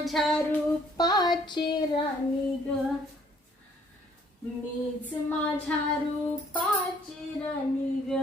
माझ्या रूपाची राणी ग, मीच माझ्या रूपाची राणी ग.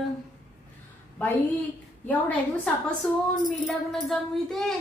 बाई एवढ्या दिवसापासून मी लग्न जमविते,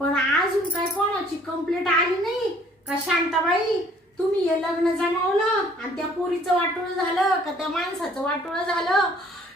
पण अजून काय कोणाची कंप्लेंट आली नाही का शांताबाई तुम्ही हे लग्न जमावलं आणि त्या पोरीचं वाटोळं झालं का त्या माणसाचं वाटोळं झालं,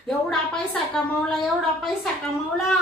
एवढा पैसा कमावला एवढा पैसा कमावला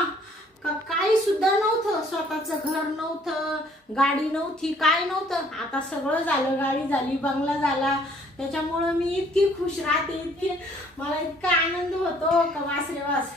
का काही सुद्धा नव्हतं, स्वतःचं घर नव्हतं, गाडी नव्हती, काय नव्हतं. आता सगळं झालं, गाडी झाली, बंगला झाला. त्याच्यामुळं मी इतकी खुश राहते, इतकी मला इतका आनंद होतो का वास रे वास.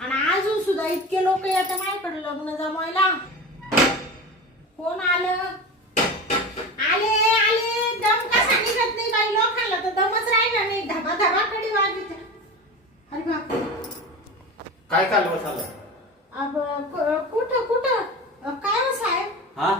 आणि अजून सुद्धा इतके लोक येतात माझ्याकडे लग्न जमायला. कोण आलं? आले आले, दम कसा निघत नाही बाई लोकांना, तर दमच राहिला नाही, धबा धबा कडी वाजते. अरे बाप, काय चालू झालं? अब कुठं कुठं काय हो साहेब? हा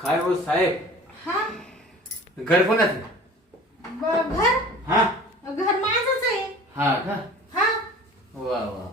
काय हो साहेब? हा घर कोणाचं? घर हा घर माझंच आहे. हा का? हा वा वा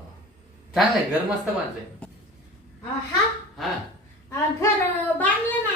चांगलंय, घर मस्त बांधलंय. हा हा घर बांधलं ना,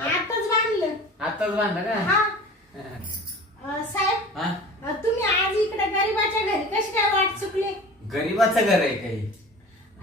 आताच बांधलं. आताच बांधलं का? हा साहेब, हा तुम्ही आज इकडे गरीबाच्या घरी कशी काय वाट चुकले? गरीबाचं घर आहे काही?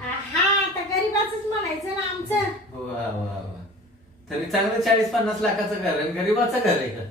हा आता गरीबाचंच म्हणायचं ना आमचं. वा वा वा, तरी चांगलं 40-50 लाखाचं घर आहे, गरीबाचं घर आहे का?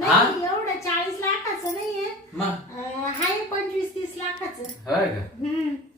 नाही एवढं 40 लाखाचं नाहीये, मग आहे 25-30 लाखाचं. होय का?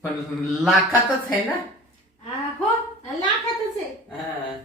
पण लाखातच आहे ना? हो लाखातच आहे.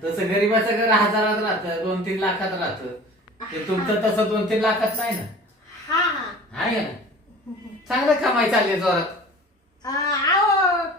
तसं गरीबाचं घर हजारात राहतं, 2-3 लाखात राहतं. ते तुमचं तसं 2-3 लाखात नाही ना? हा आहे ना? चांगलं कमाई चालली जोरात. अहो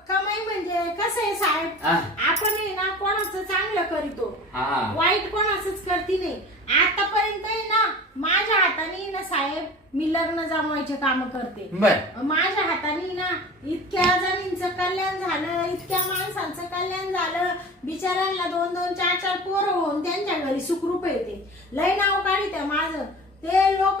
कमाई म्हणजे कसं आहे साहेब, हा. आपण आहे ना कोणाचं चांगलं करीतो, हा वाईट कोणाचंच करती नाही. आतापर्यंत आहे ना माझ्या हाताने ना साहेब मी लग्न जमवायचे काम करते. बर, माझ्या हाताने ना इतक्या जणींचं कल्याण झालं, इतक्या माणसांचं कल्याण झालं, बिचाऱ्यांना 2-2, 4-4 पोरं होऊन त्यांच्या घरी सुखरूप येते. लय नाव काढित्या माझं. ते लोक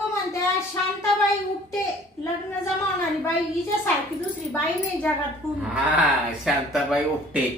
म्हणतात शांताबाई उपटे लग्न जमावणारी बाई, हिच्यासारखी दुसरी बाई नाही जगात कोणी. हा शांताबाई उपटे,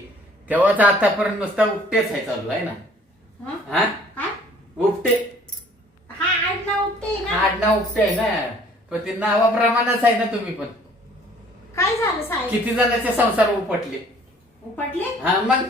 तेव्हाच आतापर्यंत नुसता उपटेच आहे चालू आहे ना? हा काय उपटे, हा आडनाव उपटे ना? आडनाव उपटे आहे ना, पण ते नावाप्रमाणेच आहे ना तुम्ही पण. काय झालं साहेब? किती जणांचे संसार उपटले? उपटले? हा मग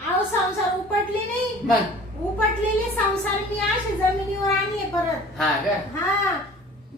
अहो संसार उपटले नाही, मग उपटलेले संसार मी असे जमिनीवर आणले परत. हा का? हा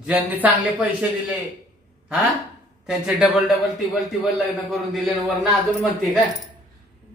ज्यांनी चांगले पैसे दिले हा त्यांचे डबल डबल टिबल लग्न करून दिले, वरनं अजून म्हणते का?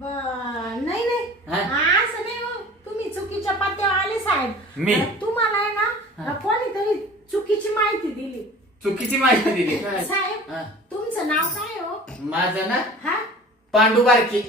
नाही नाही हा? असं नाही हो, तुम्ही चुकीच्या पत्त्यावर आले साहेब. मी? तुम्हाला आहे ना कोणीतरी चुकीची माहिती दिली. चुकीची माहिती दिली साहेब हा. तुमचं नाव काय हो? माझं ना हा पांडू बारकी.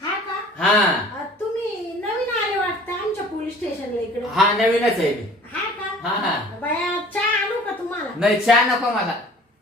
हा का? हा तुम्ही नवीन आले वाटतं आमच्या पोलीस स्टेशनला इकडे. हा नवीनच आहे मी. हा हा, का? हा. बाया चहा आणू का तुम्हाला? नाही चहा नको मला.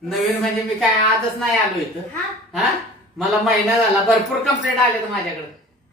नवीन म्हणजे मी काय आजच नाही आलो इथं. हा हा मला महिना झाला, भरपूर कंप्लेंट आले तर माझ्याकडे.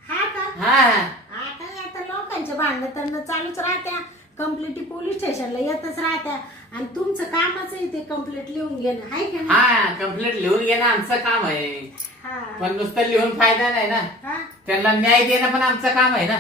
हा का? हा हा आता लोकांचे भांडण तर चालूच राहत्या, कंप्लेंटी पोलीस स्टेशनला येतच राहत्या. आणि तुमचं कामच आहे ते कंप्लेंट लिहून घेणं, आहे का नाही? हा कंप्लेंट लिहून घेणं आमचं काम आहे, हा पण नुसतं लिहून फायदा नाही ना, हा त्यांना न्याय देणं पण आमचं काम आहे ना.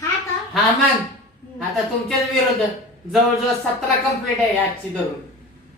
हा का? हा मग आता तुमच्याच विरुद्ध जवळजवळ 17 कंप्लेंट आहे आजची धरून.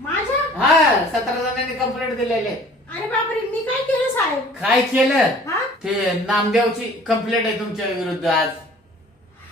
माझ्या? हा 17 जणांनी कंप्लेंट दिलेले. अरे बापरे, मी काय केलं साहेब? काय केलं? हा ते नामदेवची कंप्लेंट आहे तुमच्या विरुद्ध आज.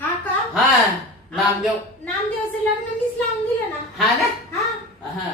हा का? हा नामदेव. नामदेवचं लग्न मीच लावून दिलं ना. हा ना? हा हा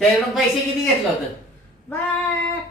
त्याकडून पैसे किती घेतलं होतं?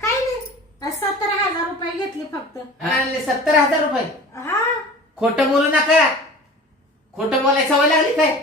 काय नाही, 17,000 रुपये घेतले फक्त. 70,000 रुपये? हा खोटं बोलू नका, खोटं बोलायची सवय लागली काय?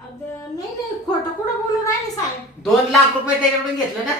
नाही नाही खोटं कुठं बोलू राहिले साहेब. 2 लाख रुपये त्याच्याकडून घेतलं ना?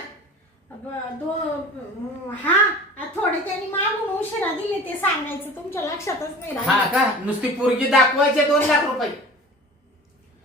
हा थोडे त्यांनी मागून उशिरा दिले, ते सांगायचं तुमच्या लक्षातच नाही राहिलं. हा का? नुसती पोरगी दाखवायचे 2 लाख रुपये,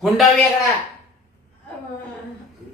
हुंडा वेगळा.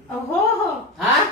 हो हो हा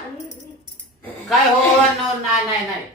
काय हो? नाही नाही.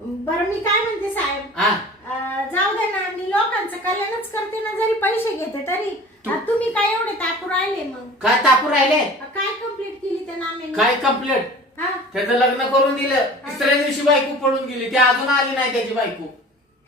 बरं मी काय म्हणते साहेब, हा जाऊ दे ना, मी लोकांचं कल्याणच करते ना, जरी पैसे घेते तरी. तुम्ही काय एवढे तापू राहिले? मग काय तापू राहिले? काय कंप्लीट केली त्या नामेने? काय कंप्लेंट? हा त्याचं लग्न करून दिलं, तिसऱ्या दिवशी बायको पळून गेली, ती अजून आली नाही त्याची बायको.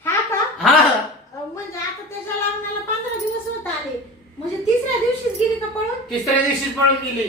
हा का हा म्हणजे आता त्याच्या लग्नाला 15 दिवस होत आले, म्हणजे तिसऱ्या दिवशीच गेली का पळून? तिसऱ्या दिवशीच पळून गेली.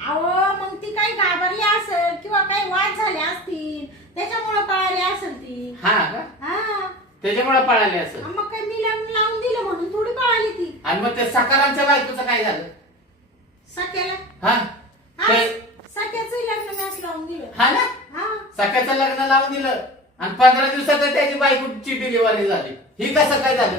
अहो मग ती काही घाबरली असेल किंवा काही वाद झाले असतील त्याच्यामुळे पळाली असेल ती. हा का हा त्याच्यामुळे पळाली असं. मग काय मी लग्न लावून दिलं म्हणून थोडी पळाली ती. आणि मग ते सकारामच्या बायकोचं काय झालं? सख्याला हा हा, ते- सख्याचंही लग्न मॅच लावून दिलं. हा ना हा सकाळचं लग्न लावून दिलं आणि 15 दिवसातच त्याची बायकोची डिलिव्हरी झाली. ही कसं काय झालं?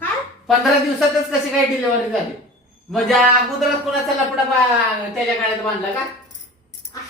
काय 15 दिवसातच कशी काय डिलिव्हरी झाली? म्हणजे अगोदरच कुणाचा लपडा त्याच्या काळात बांधला का?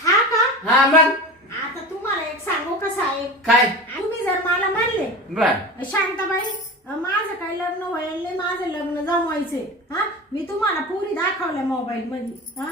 हा का हा मग आता तुम्हाला एक सांगू का साहेब, काय तुम्ही जर मला म्हणले बर शांताबाई माझं काही लग्न व्हायला नाही, माझं लग्न जमवायचंय, हा मी तुम्हाला पुरी दाखवल्या मोबाईल मध्ये, हा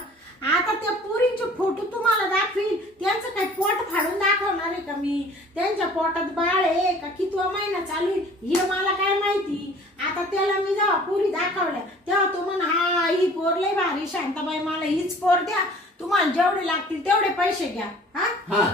आता त्या पुरींचे फोटो तुम्हाला दाखवील, त्यांचं काही पोट फाडून दाखवणार आहे का मी? त्यांच्या पोटात बाळ आहे का कितवा महिना चालू आहे हे मला काय माहिती. आता त्याला मी जेव्हा पुरी दाखवल्या तेव्हा तो म्हण हा ही पोर लय भारी शांताबाई, मला हीच पोर द्या, तुम्हाला जेवढे लागतील तेवढे पैसे घ्या. हा हा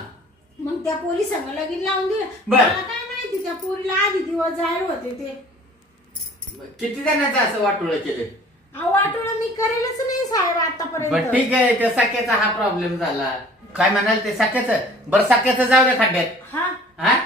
मग त्या पोरी संग लगीन लावून दिलं. बर. मला काय माहिती त्या पोरीला आधी दिवस जाहीर होते ते. किती जणांचं असं वाटोळं केलं? अहो वाटोळं मी करेलच नाही साहेब बर आतापर्यंत. ठीक आहे त्या सख्याचा हा प्रॉब्लेम झाला. काय म्हणाल ते सख्याचं? बरं सख्याचं जाऊ दे खड्ड्यात. हा हा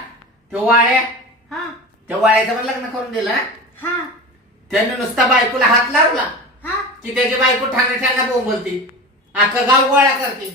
तो वाळ्या हा त्या वाळ्याचं पण लग्न करून दिलं ना? हा त्याने नुसता बायकोला हात लावला हा की त्याची बायको ठाणा ठाणा बोंबलती, अख्खा गाव गोळा करते.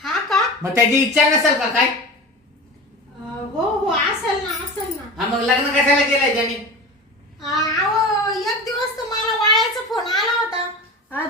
हा का मग त्याची इच्छा नसेल का काय? हो हो असेल ना असेल ना. हा मग लग्न कशाला केलंय त्याने? अहो एक दिवस तर मला वाळ्याचा फोन आला होता.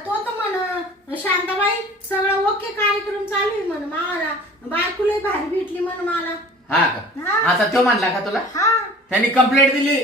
तो तर म्हण शांताबाई सगळं ओके कार्यक्रम चालू आहे म्हण, मला बायकोलाही भारी भेटली म्हण मला. हा हा. का आता तो म्हणला का तुला? हा त्यांनी कंप्लेंट दिली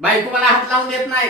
बायको मला हात लावून देत नाही.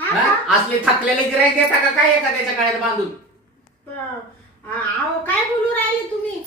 हा हा? का? असले थकलेले गिराईक देता का काय एखाद्याच्या काळात बांधून? अहो काय बोलू राहिले तुम्ही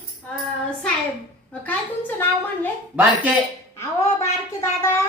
साहेब? काय तुमचं नाव म्हणले? बारके अहो बारके दादा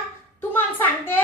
तुम्हाला सांगते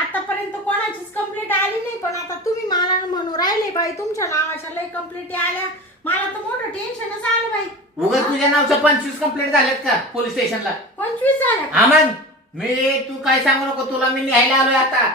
आतापर्यंत कोणाचीच कंप्लेंट आली नाही, पण आता तुम्ही मला म्हणू राहिले बाई तुमच्या नावाच्या लय कंप्लेंट आल्या, मला तर मोठं टेन्शनच आलं बाई. उगाच तुझ्या नावच्या 25 कंप्लेंट झाल्यात का पोलीस स्टेशनला? 25 झाल्या का? हा मग मी तू काय सांगू नको, तुला मी न्यायला आलोय आता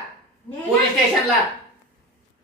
न्यायला? पोलीस स्टेशनला.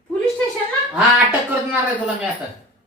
पोलीस स्टेशनला? हा अटक करणार आहे तुला मी आता.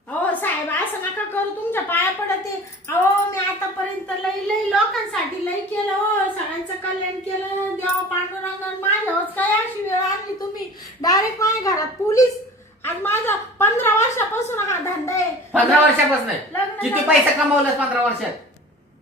अहो साहेब असं नका करू, तुमच्या पाया पडते. अहो मी आतापर्यंत लई लई लोकांसाठी लई केलं, हो सगळ्यांचं कल्याण केलं, देवा पांडुरंगाने माझ्यावर काय अशी वेळ आणली तुम्ही? डायरेक्ट माझ्या घरात पोलीस. आज माझा 15 वर्षापासून हा धंदा आहे. 15 वर्षापासून लग्न किती झालं. पैसा कमवलास 15 वर्षात?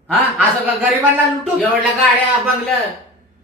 हा असं का गरिबांना लुटू एवढ्या गाड्या बंगलं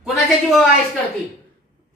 कुणाच्या जीव आयुष करते?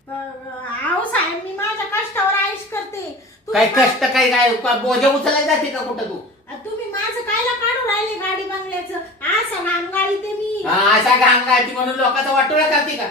अहो साहेब मी माझ्या कष्टावर आयुष करते. काय तुम्ही कष्ट काय बोजा उचलायला जाते का कुठं तू? तुम्ही माझं कायला काढू राहिले गाडी बंगल्याचं? असं नाम गाडी ते मी हा, असा घाण गायती म्हणून लोकांचा वाटोळा करते का?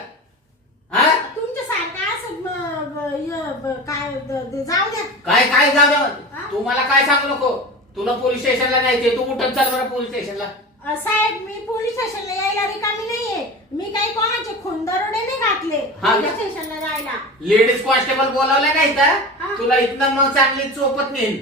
हा तुमच्या सारखं असं काय जाऊ द्या. काय काय जाऊ द्या. हा? तू मला काय सांगू नको, तुला पोलीस स्टेशनला न्यायचे, तू उठत चाल बरं पोलीस स्टेशनला. साहेब मी पोलीस स्टेशनला यायला रिकामी नाहीये, मी काही कोणाचे खून दरोडे नाही घातले हा पोलीस का? स्टेशनला जायला. लेडीज कॉन्स्टेबल बोलावल्या नाही हा. तर तुला इथनं मग चांगली चोपत नेईन.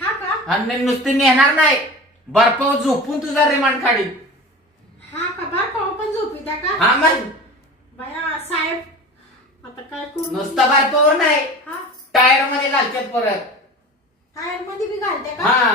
हा का? आणि नुसती नेणार नाही, बर्फावर झोपून तुझा रिमांड काढीन. हा का? बरं पण झोपी त्या का? हा मग बया साहेब आता काय करू? नुसता बर्फावर नाही, हा टायर मध्ये घालतात परत. टायर मध्ये बी घालते का? हा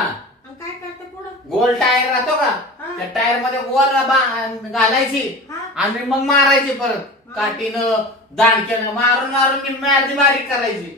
आणि काय करते पुढं? गोल टायर राहतो का, हा. त्या टायर मध्ये गोल घालायची हा. आणि मग मारायची परत काठीनं दांडक्यानं मारून मारून निम्मी अर्धी बारीक करायची.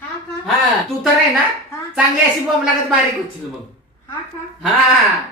हा का? हा तू तर आहे ना हा. चांगली अशी बॉम्ब लागत बारीक होती मग. हा का? हा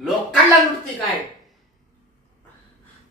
लोकांना लुटते काय?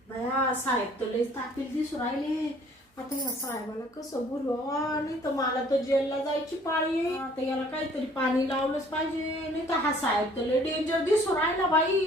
बया साहेब तर लई तापील दिसू राहिले. आता या साहेबाला कसं बोलवा, नाही तर मला तर जेलला जायची पाळी आहे. आता याला काहीतरी पाणी लावलंच पाहिजे, नाही तर हा साहेब तर लई डेंजर दिसू राहिला बाई.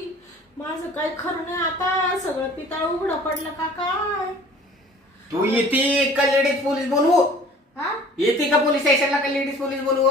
माझं काही खरं नाही, आता सगळं पितळ उघडं पडलं का काय? तू येते का लेडीज पोलीस बोलवू? हा येते का पोलीस स्टेशनला का लेडीज पोलीस बोलवू?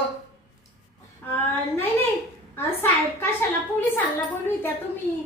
नाही नाही साहेब कशाला पोलिसांना बोलवित्या तुम्ही?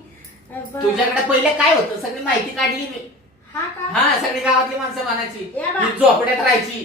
तुझ्याकडे पहिले काय होतं सगळी माहिती काढली मी. हा का? हा सगळी गावातली माणसं म्हणायची ए बा. ही झोपड्यात राहायची.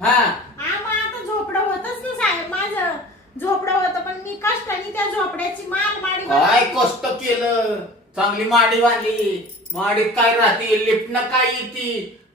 हा मग आता झोपडं होतच ना साहेब, माझं झोपडं होतं पण मी कष्टाने त्या झोपड्याची माल माडी काय कष्ट केलं, चांगली माडी बांधली. माडीत काय राहते, लिफ्टनं काय येते,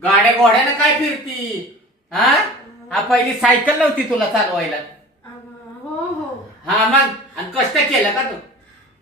गाड्या घोड्यानं काय फिरती? हा पहिली सायकल नव्हती तुला चालवायला. हो हो. हा मग आणि कष्ट केलं का तू?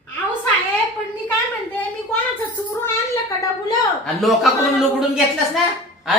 अहो साहेब, पण मी काय म्हणते, मी कोणाचं चोरून आणलं का डबुलं? आणि लोकांकडून लुगडून घेतलंस ना?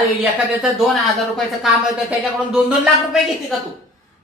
एखाद्याचं 2,000 रुपयाचं काम होतं त्याच्याकडून 2-2 लाख रुपये घेते का तू?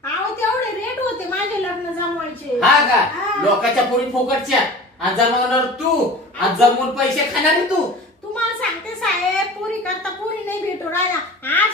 अहो तेवढे रेट होते माझे लग्न जमवायचे. हा का? लोकांच्या पुरी फुकटच्या आणि जमवणार तू आणि जमवून पैसे खाणार तू. तुम्हाला सांगते साहेब, पुरी करता पुरी नाही भेटू राहिला.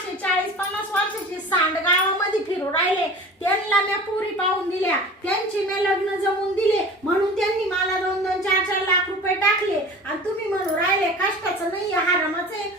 40-50 वर्षाचे सांड गावामध्ये फिरू राहिले. त्यांना मी पुरी पाहून दिल्या, त्यांची मी लग्न जमवून दिले, म्हणून त्यांनी मला 2-2, 4-4 लाख रुपये टाकले. आणि तुम्ही म्हणू राहिले कष्टाचं नाही, हरामाचं आहे.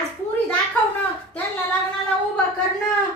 आज पुरी दाखवणं, त्यांना लग्नाला उभं करणं,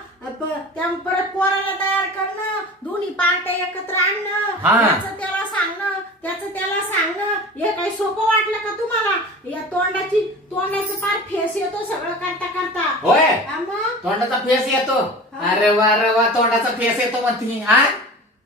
परत पोराला तयार करणं, दोन्ही पार्ट्या एकत्र आणणं, त्याचं त्याला सांगणं, त्याचं त्याला सांगणं, हे काही सोपं वाटलं का तुम्हाला? या तोंडाचं फार फेस येतो सगळं करता करता. होय, मग तोंडाचा फेस येतो. अरे वा तोंडाचा फेस येतो म्हणते. हा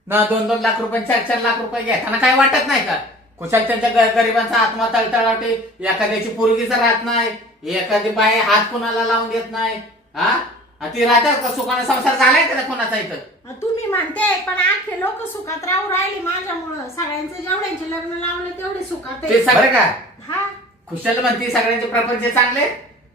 ना 2-2 लाख रुपये 4-4 लाख रुपये घेताना काय वाटत नाही का? कुशाल त्यांच्या गरिबांचा आत्मा तळतळावते. एखाद्याची पोरगीच राहत नाही, एखादी बाई हात कुणाला लावून देत नाही. हा ती राहतात सुखाने संसार झालाय का कोणाचा इथं? तुम्ही म्हणते, पण आखे लोक सुखात राहू राहिले माझ्यामुळं. सगळ्यांचे जेवढ्यांचे लग्न लावले तेवढे सुखात ते सगळे का? हा खुशाल म्हणते सगळ्यांचे प्रपंच चांगले,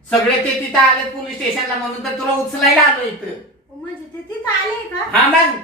सगळे ते तिथं आले पोलीस स्टेशनला, म्हणून तर तुला उचलायला आलो इथं. म्हणजे ते तिथं आले का? हा मग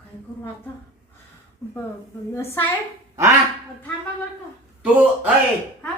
काय करू आता? साहेब थांबा बर का. तू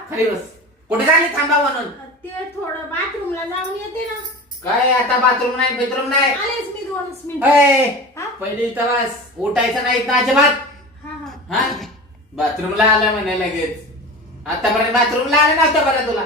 खरी बस. कुठे झाली थांबा म्हणून? ते थोडं बाथरूमला जाऊन येते ना. काय आता बाथरूम नाही बेडरूम नाही? आलेच मी 2 मिनिट. पहिले इथं बस, उठायचं नाही इथं अजिबात. हा बाथरूमला आला म्हणे लगेच. आतापर्यंत बाथरूमला आले नव्हतं बरं तुला?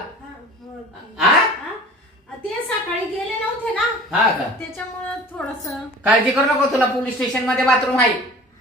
ते सकाळी गेले नव्हते ना. हा का? त्याच्यामुळं थोडस काळजी करू नको, तुला पोलीस स्टेशन मध्ये बाथरूम आहे.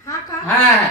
हा का? हा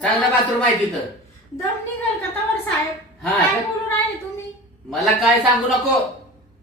चांगला बाथरूम आहे तिथं. दम निघाल का तवर साहेब? काय बोलू राहिले तुम्ही? मला काय सांगू नको.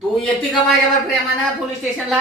तू येते का माझ्यावर प्रेमानं पोलीस स्टेशनला?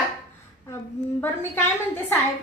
बर मी काय म्हणते साहेब,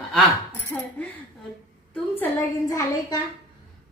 तुमचं लगीन झालंय का?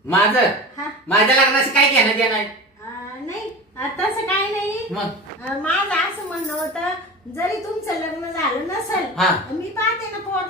माझं? माझ्या लग्नाशी काय घेणं देणं आहे? नाही तसं काही नाही. माझं असं म्हणणं होतं, जरी तुमचं लग्न झालं नसेल, मी पाहते ना पोर.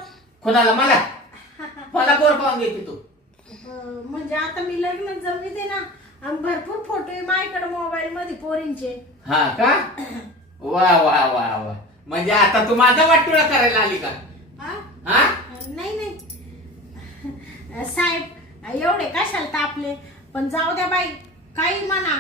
कोणाला? मला पोर पाहून घेते तू? म्हणजे आता मी लग्न जमविते ना, भरपूर फोटो आहे माझ्याकडे मोबाईल मध्ये पोरींचे. हा का? वा वा वा वा. म्हणजे आता तू माझा वाटोळा करायला आली का? नाही साहेब, एवढे कशाला तापले? पण जाऊ द्या बाई, काही म्हणा.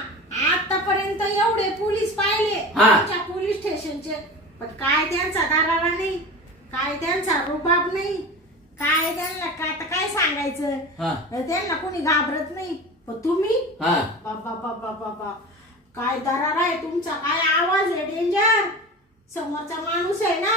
आतापर्यंत एवढे पोलीस पाहिले तुमच्या पोलीस स्टेशनचे, पण काय त्यांचा दरारा नाही, काय त्यांचा रुबाब नाही, काय त्यांना काय सांगायचं. त्यांना कोणी घाबरत नाही. पण तुम्ही बाबा बाबा बाबा, काय दरारा आहे तुमचा, काय आवाज आहे, डेंजर. समोरचा माणूस आहे ना,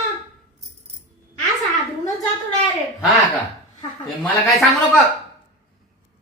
असा हादरूनच जातो डायरेक्ट. हा का? मला काय सांगू नको,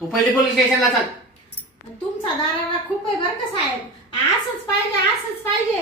तू पहिले पोलीस स्टेशनला चल. तुमचा दरारा खूप आहे बरं का साहेब. असंच पाहिजे, असंच पाहिजे.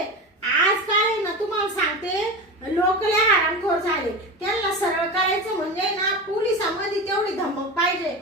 आज काय ना तुम्हाला सांगते, लोक लय हरामखोर झाले. त्यांना सरळ करायचं म्हणजे ना, पोलिसांमध्ये तेवढी धमक पाहिजे,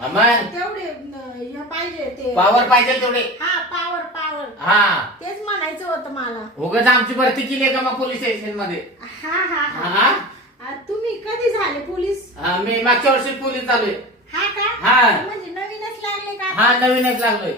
तेवढे हे पाहिजे, ते पावर पाहिजे तेवढे. पावर. तेच म्हणायचं होतं मला. उगाच आमची भरती केली का मग पोलीस स्टेशन मध्ये? तुम्ही कधी झाले पोलीस? मी मागच्या वर्षी पोलीस झालोय. हा का? म्हणजे नवीनच लागले का? नवीनच लागलोय.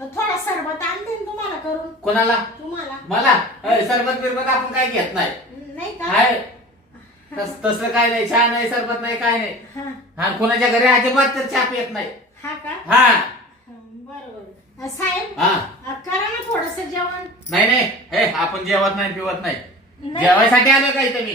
थोडा सरबत आणते तुम्हाला करून. कोणाला? तुम्हाला. मला? सरबत बिरबत आपण काय घेत नाही. नाही का? तसं काय नाही, चहा नाही, सरबत नाही, काय नाही. कोणाच्या घरी अजिबात तर चहा पित नाही. हा का? बरोबर. साहेब करा ना थोडस जेवण. नाही आपण जेवत नाही, पिवत नाही. जेवायसाठी आलोय का इथं मी?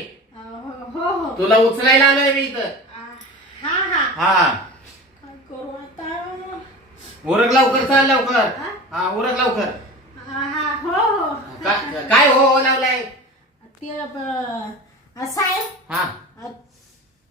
हो. तुला उचलायला आलोय मी इथं. काय करू आता? उरक लवकर, चल लवकर. उरक लवकर. हो. काय हो लावलाय ते साहेब,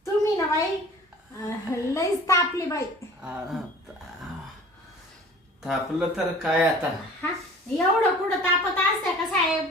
तुम्ही ना बाई लईच तापली बाई. तापलं तर काय आता? एवढं कुठं तापत असते का साहेब?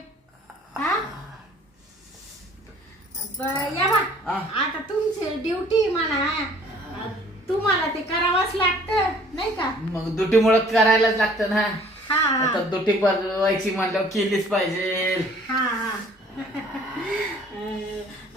या बा, आता तुमची ड्युटी म्हणा, तुम्हाला ते करावंच लागतं नाही का? मग ड्युटीमुळे करायलाच लागतं ना. हा. आता दुटी बजवायची म्हणल्यावर केलीच पाहिजे. हा हा.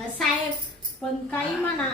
साहेब पण काही म्हणा,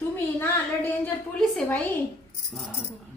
तुम्ही ना लय डेंजर पोलीस आहे बाई.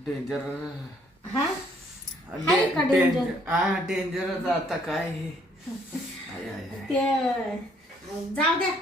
डेंजर हा आहे का डेंजर? डेंजरच आता काय हे. ते जाऊ द्या,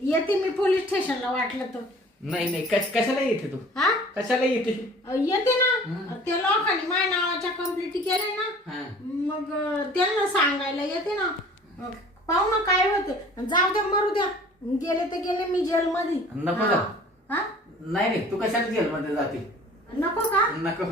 येते मी पोलीस स्टेशनला वाटलं तर. नाही कशाला येते तू? हा कशाला येते? येते ना, त्या लोकांनी माझ्या नावाच्या कंप्लीट केले ना, मग त्यांना सांगायला येते ना. पाहू ना काय होते. जाऊ द्या, मरू द्या, गेले तर गेले, मी जेल मध्ये नको जा. नाही तू कशाला जेल मध्ये जाते? नको का? नको.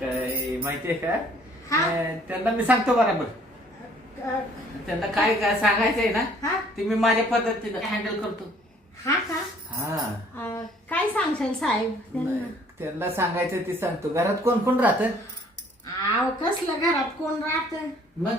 काय माहितीये का, त्यांना मी सांगतो बरोबर. त्यांना काय काय सांगायचंय ना ते मी माझ्या पद्धतीने हँडल करतो. हा का? काय सांगशाल साहेब? त्यांना सांगायचं ते सांगतो. घरात कोण कोण राहत? कसलं घरात कोण राहत? मग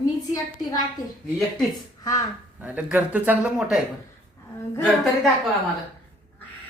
मीच एकटी राहते. एकटीच? हा. घर तर चांगलं मोठं आहे, पण घर तरी दाखवा आम्हाला.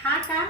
हा का?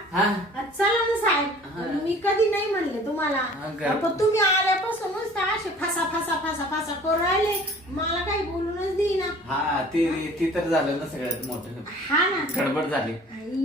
चला ना साहेब, मी कधी नाही म्हणले तुम्हाला, पण तुम्ही आल्यापासून नुसतं असे फासा फासा फासा फासा करून राहिले, मला काही बोलूनच देईना. हा ती तर झालं ना सगळ्यात मोठं. हा ना, गडबड झाली.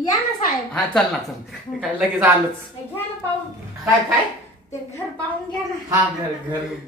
या ना साहेब. हा चल ना, चल काय लगेच आलोच. घ्या ना पाहून. काय ते घर पाहून घ्या ना. हा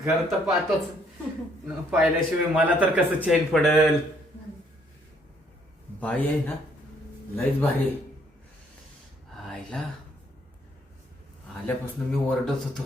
घर तर पाहतोच. पाहिल्याशिवाय मला तर कसं चैन पडल. बाई आहे ना, लयच भारी आहे. आईला आल्यापासून मी ओरडत होतो,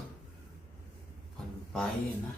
पण बाई आहे ना,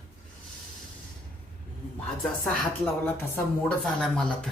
माझा असा हात लावला तसा मोडच आलाय मला. तर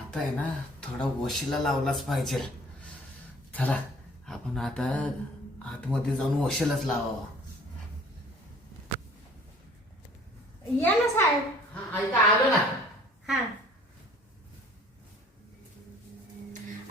आता आहे ना, थोडा वशीला लावलाच पाहिजे. चला आपण आता आतमध्ये जाऊन वशीलाच लावावा. या ना साहेब. हा ऐका, आलो ना. हा,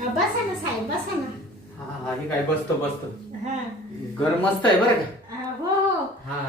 बसा ना साहेब, बसा ना. हा हे काय, बसतो. हा, घर मस्त आहे बरं का. हो. हा,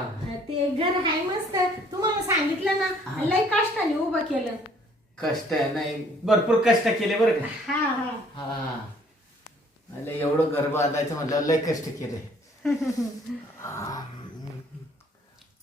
ते घर आहे मस्त. तुम्हाला सांगितलं ना, लय कष्टाने उभं केलं. कष्ट नाही, भरपूर कष्ट केले बरं का. हा. एवढं घर बांधायचं म्हटलं लय कष्ट केले.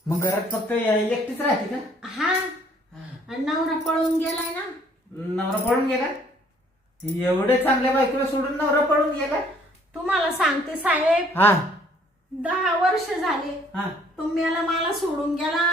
मग घरात फक्त एकटीच राहते का? हा, नवरा पळून गेलाय ना. नवरा पळून गेला? एवढे चांगल्या बायकोला सोडून नवरा पळून गेला? तुम्हाला सांगते साहेब, 10 वर्ष झाले तुम्ही मला सोडून गेला.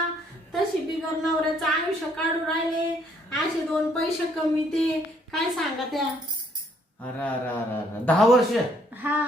तशी बिगर नवऱ्याचं आयुष्य काढून राहिले. असे 2 पैसे कमी, ते काय सांगा त्या. अरे 10 वर्ष? हा,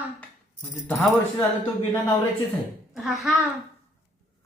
म्हणजे 10 वर्ष झालं तू बिना नवऱ्याचीच आहे? हा.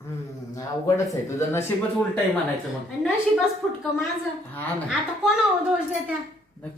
अवघडच आहे, तुझं नशीबच उलट आहे म्हणायचं. मग नशीबच फुटकं माझं. हा ना, आता कोणावर दोष देत्या?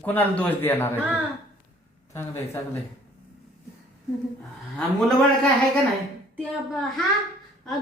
कोणाला दोष देणार आहे? चांगलंय. मुलं बाळ काय आहे का नाही? ते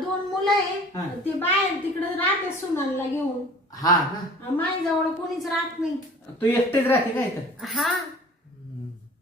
2 मुलं आहे. ते बाहेर तिकडे राहते सुनांना घेऊन. माझ्याजवळ कोणीच राहत नाही. तू एकटेच राहते का इथं? हा,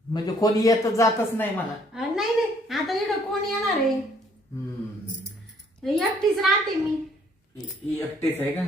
म्हणजे कोणी येत जातच नाही मला? नाही, आता इकडं कोण येणार आहे? एकटीच राहते मी. एकटीच आहे का?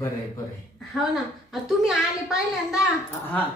बरं आहे. हो ना, तुम्ही आले पहिल्यांदा.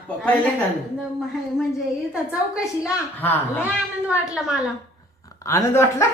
पहिल्यांदा म्हणजे इथं चौकशीला लय आनंद वाटला मला. आनंद वाटला?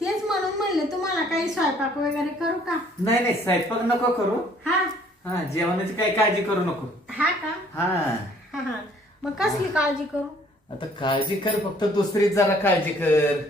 तेच म्हणून म्हणले तुम्हाला काही स्वयंपाक वगैरे करू का? नाही स्वयंपाक नको करू. हा, जेवणाची काही काळजी करू नको. हा का? हा. मग कसली काळजी करू? आता काळजी कर, फक्त दुसरीच जरा काळजी कर.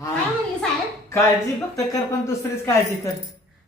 काय म्हणले साहेब? काळजी फक्त कर, पण दुसरीच काळजी कर.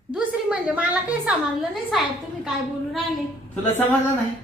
दुसरी म्हणजे मला काही समजलं नाही साहेब, तुम्ही काय बोलू राहिले? तुला समजलं नाही?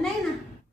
नाही ना.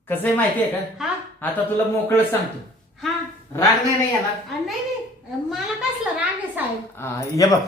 कसं आहे माहितीये का, आता तुला मोकळं सांगतो. राग नाही येणार? नाही, मला कसला राग आहे साहेब? हे बघ,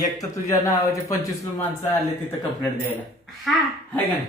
एक तर तुझ्या नावाचे 25 माणसं आले तिथं कंप्लेंट द्यायला. हाय का नाही?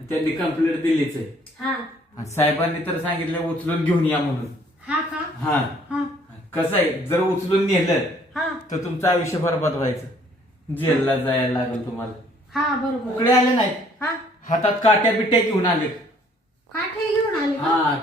त्यांनी कंप्लेंट दिलीच आहे. साहेबांनी तर सांगितलं उचलून घेऊन या म्हणून. कसं आहे, जर उचलून नेलं तर तुमचं आयुष्य बरबाद व्हायचं. जेलला जायला लागेल तुम्हाला. बरोबर. उकडे आले नाहीत, हातात काट्या बिट्या घेऊन आले. काठे घेऊन आले?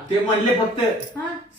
ते म्हणले फक्त,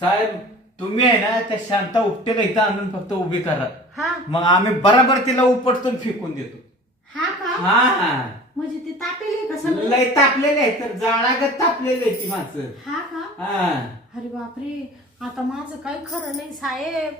साहेब तुम्ही आहे ना त्या शांता उपटे इथं आणून फक्त उभी करा, मग आम्ही बराबर तिला उपटतून फेकून देतो. म्हणजे ते तापेले का सगळे? लय तापलेले आहे, तर जाळागत तापलेले ती माणसं. अरे बापरे, आता माझं काही खरं नाही साहेब,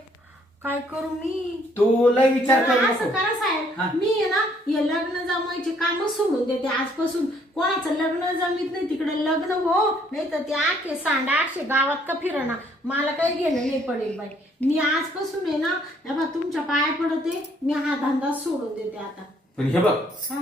काय करू मी? तुला विचार करू असं नको. करा हा. साहेब, मी आहे ना हे लग्न जमायचे काम सोडून देते आजपासून. कोणाचं लग्न जमीत नाही तिकडे लग्न हो, नाही तर ते आखे सांडा आखे गावात का फिरणा, मला काही घेणं नाही पडेल बाई. मी आजपासून आहे ना बा तुमच्या पाया पडते, मी हा धंदा सोडून देते आता. पण हे बघ,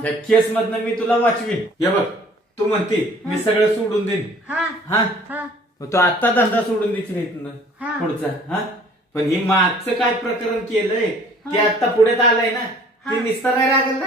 या केस मधनं मी तुला वाचवीन. हे बघ, तू म्हणते मी सगळं सोडून देईन. हा हा हा मग तू आता धंदा सोडून देशील इथनं हा. पुढचा. हा पण हे मागचं काय प्रकरण केलंय ते आता पुढे आलंय ना, ते निस्तरायला लागेल ना.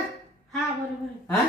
हा बरोबर आहे. हा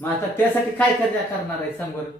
मग आता त्यासाठी काय करणार आहे सांग बरं.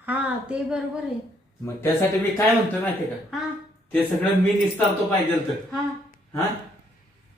हा ते बरोबर आहे. मग त्यासाठी मी काय म्हणतो माहितीये का, हा ते सगळं मी निस्तारतो पाहिजे तर. हा हा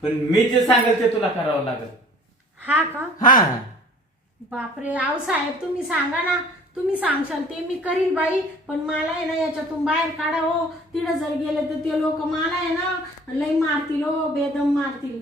पण मी जे सांगेल ते तुला करावं लागेल. हा का? हा बापरे, आहो साहेब तुम्ही सांगा ना, तुम्ही सांगशाल ते मी करील बाई. पण मला आहे ना याच्यातून बाहेर काढा हो. तिकडे जर गेले तर ते लोक मला आहे ना लई मारतील हो, बेदम मारतील.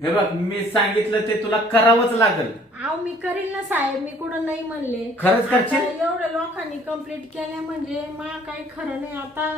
हे बघ, मी सांगितलं ते तुला करावंच लागेल. आहो मी करील ना साहेब, मी कुठं नाही म्हणले. खरंच करशील? आता एवढ्या लोकांनी कंप्लीट केल्या म्हणजे मला काही खरं नाही आता.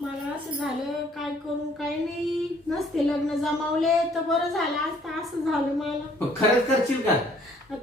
मला असं झालं काय करून काय नाही, नसते लग्न जमावले तर बरं झालं असतं. असं झालं मला. मग खरंच करशील का?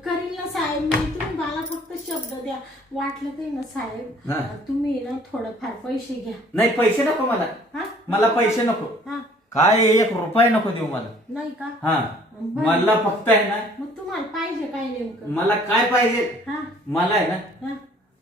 करील ना साहेब मी, तुम्ही मला फक्त शब्द द्या. वाटलं ते ना साहेब, हा. तुम्ही ना थोडंफार पैसे घ्या. नाही पैसे नको मला. हा मला पैसे नको, हा काय 1 रुपया नको देऊ मला. नाही का? हा बरं. मला फक्त आहे ना, मग तुम्हाला पाहिजे काय नेमकं? मला काय पाहिजे, हा मला आहे ना हा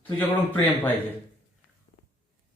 तुझ्याकडून प्रेम पाहिजे.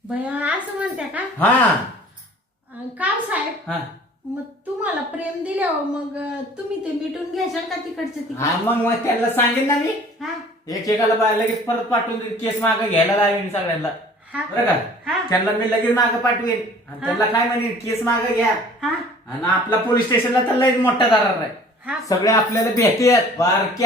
भया असं म्हणत्या का? हा का हो साहेब? हा मग तुम्हाला प्रेम दिल्यावर मग तुम्ही ते मिटून घ्याल का तिकडचं हा तिकडे? मग त्याला सांगेन ना मी, हा एकेकाला लगेच परत पाठवून देईन, केस मागे घ्यायला लावेन सगळ्यांना. हा बरं हा. का, त्यांना मी लगेच मागे पाठवेन आणि त्यांना काय म्हणेन, केस मागे घ्या. हा आणि आपला पोलीस स्टेशनला तर लयच मोठा दरार आहे. हा सगळे आपल्याला भेटतात, बारके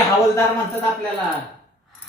हवालदार म्हणतात आपल्याला.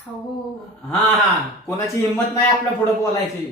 हो. हा हा कोणाची हिंमत नाही आपल्या पुढे बोलायची.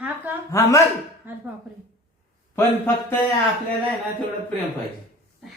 हा का? हा मग अरे बापरे. पण फक्त आपल्याला आहे ना तेवढं प्रेम पाहिजे.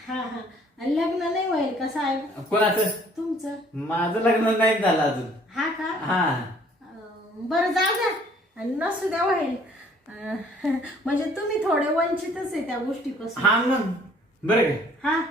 हा हा. आणि लग्न नाही होईल का साहेब कोणाचं? तुमचं? माझं लग्न नाही झालं अजून. हा का? हा बरं जाऊ द्या, आणि नसू द्या होईल. म्हणजे तुम्ही थोडे वंचितच आहे त्या गोष्टीपासून. हा मग बरं का, हा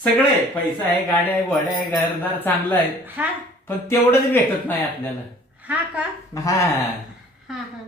सगळे पैसा आहे, गाड्या आहे, घोड्या आहे, घरदार चांगलं आहे, हा पण तेवढंच भेटत नाही आपल्याला. हा का? हा हा हा.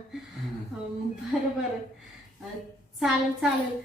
बरं बरं. चालेल चालेल.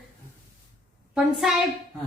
पण साहेब हा.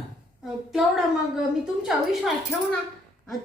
तेवढं मग मी तुमच्या विश्वास ठेवू ना.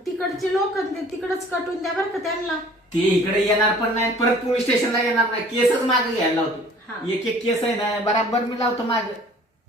तिकडचे लोक तिकडच कटून द्या बरं का त्यांना. ते इकडे येणार पण नाही, परत पोलीस स्टेशनला येणार नाही, केसच मागे घ्यायला लावतो. हा. एक एक केस आहे ना बराबर मी लावतो मागे.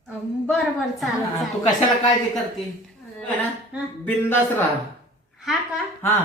बरं बरं चालेल हा, तू चालेल. कशाला काळजी करते, है ना, हा. बिंदास राहा. हा का? हा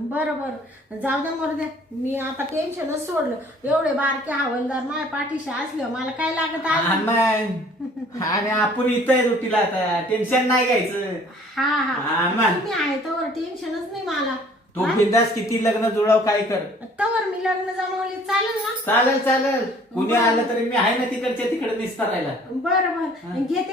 बरं बरं जाऊ द्या मरू द्या. मी आता टेन्शनच सोडलं. एवढे बारके हवालदार माझ्या पाठीशी असल्यावर मला काय लागत हा, आहे? मग आणि आपण इथं आहे ड्युटीला, आता टेन्शन नाही घ्यायचं. हा हा, हा. मग. तुम्ही आहे तर टेन्शनच नाही मला. तू हा? बिंदास किती लग्न जुळाव काय कर, तवर मी लग्न जमवले चालेल ना? चालेल चालेल. कुणी आलं तरी मी आहे ना तिकडच्या तिकडे निस्तारायला. बरं बरं घेते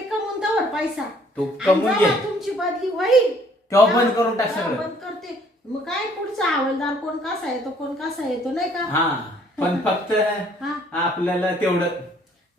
कमवून तवर पैसा. तू आणि कमवून घे, जेव्हा तुमची बदली होईल तेव्हा बंद करून टाक हा, सगळं. बंद करते. मग काय पुढचा हवालदार कोण कसा येतो कोण कसा येतो नाही का? हा पण फक्त हा आपल्याला तेवढं.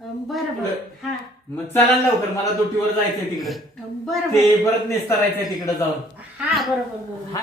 बरं बरं. हा मग चला लवकर, मला ड्युटीवर जायचंय तिकडे. बरं बरं. ते परत निस्तारायचंय तिकडे जाऊन. हा बरोबर बरोबर.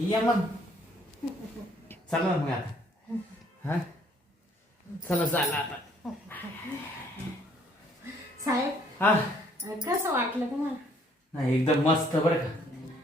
या मग, चला मग आता. हा चला झालं आता. साहेब हा कसं वाटलं तुम्हाला? नाही एकदम मस्त बरं का,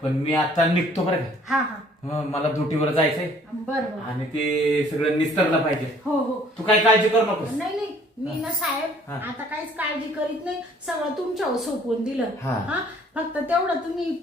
पण मी आता निघतो बरं का. हा हा मला ड्युटीवर जायचंय बरं बरं. आणि ते सगळं निस्तरलं पाहिजे. हो हो. तू काही काळजी करू नकोस. नाही नाही मी ना साहेब हा. आता काहीच काळजी करीत नाही. सगळं तुमच्यावर सोपवून दिलं. हा. हा फक्त तेवढं तुम्ही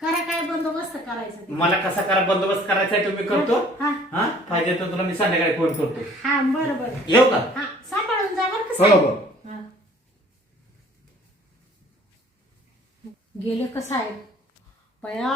करा, काय बंदोबस्त करायचा ते. मला कसा करा बंदोबस्त करायचा आहे तो मी करतो. हा हा पाहिजे तर तुला मी संध्याकाळी फोन करतो. हा बरं बरं. येऊ का? हा सांभाळून जा बरं का हो साहेब. हो. हा. गेले का साहेब? बया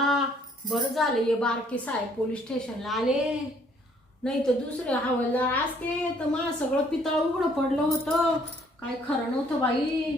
बरं झालं हे बारके साहेब पोलीस स्टेशनला आले, नाही तर दुसरे हवालदार असते तर मला सगळं पितळ उघडं पडलं होतं. काय खरं नव्हतं बाई.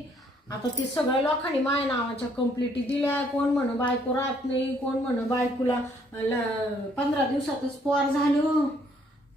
आता ते सगळ्या लोकांनी माझ्या नावाच्या कंप्लेंटी दिल्या. कोण म्हण बायको राहत नाही, कोण म्हण बायकोला 15 दिवसातच पोर झालं.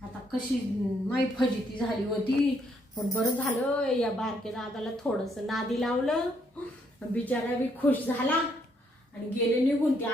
आता कशी माई फजिती झाली होती, पण बरं झालं या बारके दादाला थोडंसं नादी लावलं, बिचारा बी खुश झाला आणि गेले निघून ते.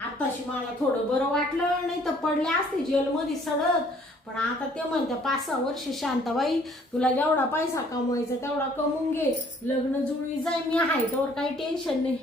आताशी मला थोडं बरं वाटलं, नाही तर पडले असते जेलमध्ये सडत. पण आता ते म्हणते 5-6 वर्ष शांताबाई, तुला जेवढा पैसा कमवायचा तेवढा कमवून घे, लग्न जुळवी जाय, मी आहे त्यावर काही टेन्शन नाही.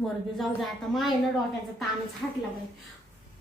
मरते जाऊ दे, आता माय ना डोक्याचा ताणच हटला बाई.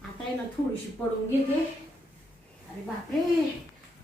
आता आहे ना थोडीशी पडून घेते. अरे बापरे,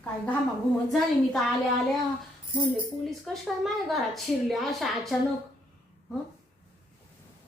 काय घामाघुमत झाली. मी तर आल्या आल्या म्हणले पोलीस कश काय माझ्या घरात शिरले अशा अचानक.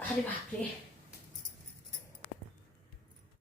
अरे बापरे.